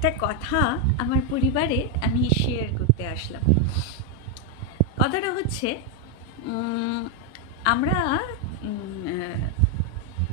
একটা কথা আমার পরিবারে আমি শেয়ার করতে আসলাম। কথাটা হচ্ছে আমরা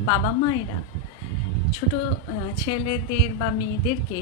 বাবা মায়েরা ছোট ছেলেদের বা মেয়েদেরকে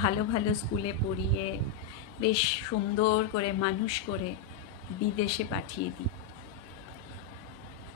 ভালো ভালো স্কুলে পড়িয়ে বেশ সুন্দর করে মানুষ করে বিদেশে পাঠিয়ে দিই।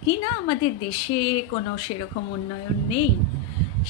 কি না আমাদের দেশে কোনো সেরকম উন্নয়ন নেই,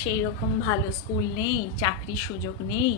সেই রকম ভালো স্কুল নেই, চাকরির সুযোগ নেই,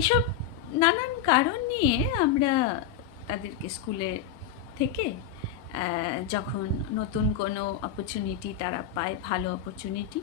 এসব নানান কারণ নিয়ে আমরা তাদেরকে স্কুলে থেকে যখন নতুন কোনো অপরচুনিটি তারা পায়, ভালো অপরচুনিটি,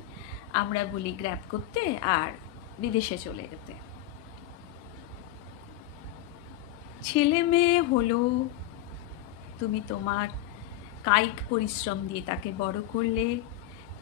আমরা বলি গ্র্যাব করতে আর বিদেশে চলে যেতে। ছেলে মেয়ে হলো, তুমি তোমার কায়িক পরিশ্রম দিয়ে তাকে বড় করলে,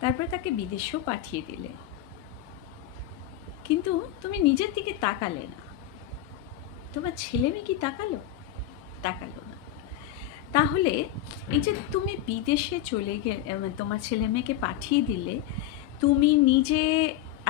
তারপর তাকে বিদেশেও পাঠিয়ে দিলে, কিন্তু তুমি নিজের দিকে তাকালে না। তোমার ছেলে মেয়ে কি তাকালো? তাকালো না। তাহলে এই যে তুমি বিদেশে চলে গেলে, তোমার ছেলে মেয়েকে পাঠিয়ে দিলে, তুমি নিজে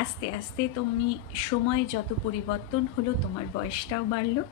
আস্তে আস্তে তুমি সময় যত পরিবর্তন হলো, তোমার বয়সটাও বাড়লো,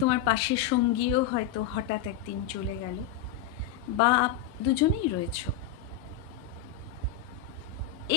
তোমার পাশের সঙ্গীও হয়তো হঠাৎ একদিন চলে গেল, বা দুজনেই রয়েছ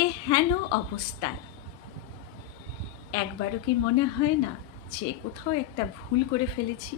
এ হেন অবস্থায়। একবারও কি মনে হয় না যে কোথাও একটা ভুল করে ফেলেছি?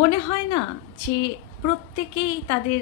মনে হয় না যে প্রত্যেকেই তাদের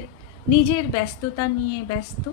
নিজের ব্যস্ততা নিয়ে ব্যস্ত?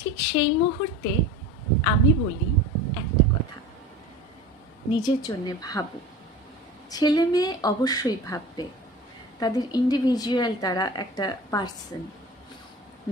ঠিক সেই মুহূর্তে আমি বলি একটা কথা, নিজের জন্যে ভাবো। ছেলে মেয়ে অবশ্যই ভাববে, তাদের ইন্ডিভিজুয়াল, তারা একটা পার্সন।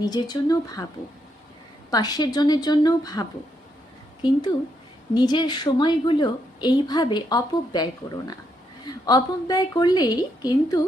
নিজের জন্যও ভাবো, পাশের জনের জন্যও ভাবো, কিন্তু নিজের সময়গুলো এইভাবে অপব্যয় করো না। অপব্যয় করলেই কিন্তু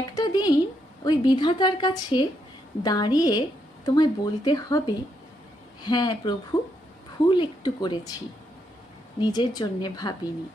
একটা দিন ওই বিধাতার কাছে দাঁড়িয়ে তোমায় বলতে হবে, হ্যাঁ প্রভু, ভুল একটু করেছি, নিজের জন্যে ভাবিনি।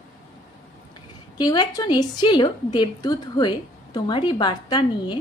কেউ একজন এসেছিল দেবদূত হয়ে তোমারই বার্তা নিয়ে,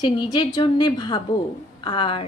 যে নিজের জন্যে ভাবো আর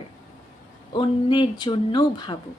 অন্যের জন্যও ভাবো,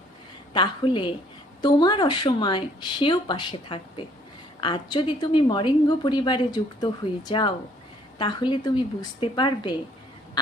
তাহলে তোমার অসময় সেও পাশে থাকবে। আর যদি তুমি মরিঙ্গ পরিবারে যুক্ত হয়ে যাও, তাহলে তুমি বুঝতে পারবে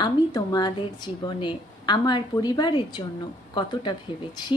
আমি তোমাদের জীবনে আমার পরিবারের জন্য কতটা ভেবেছি,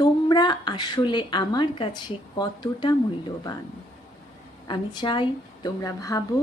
তোমরা আসলে আমার কাছে কতটা মূল্যবান। আমি চাই তোমরা ভাবো,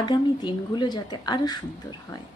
আগামী দিনগুলো যাতে আরো সুন্দর হয়।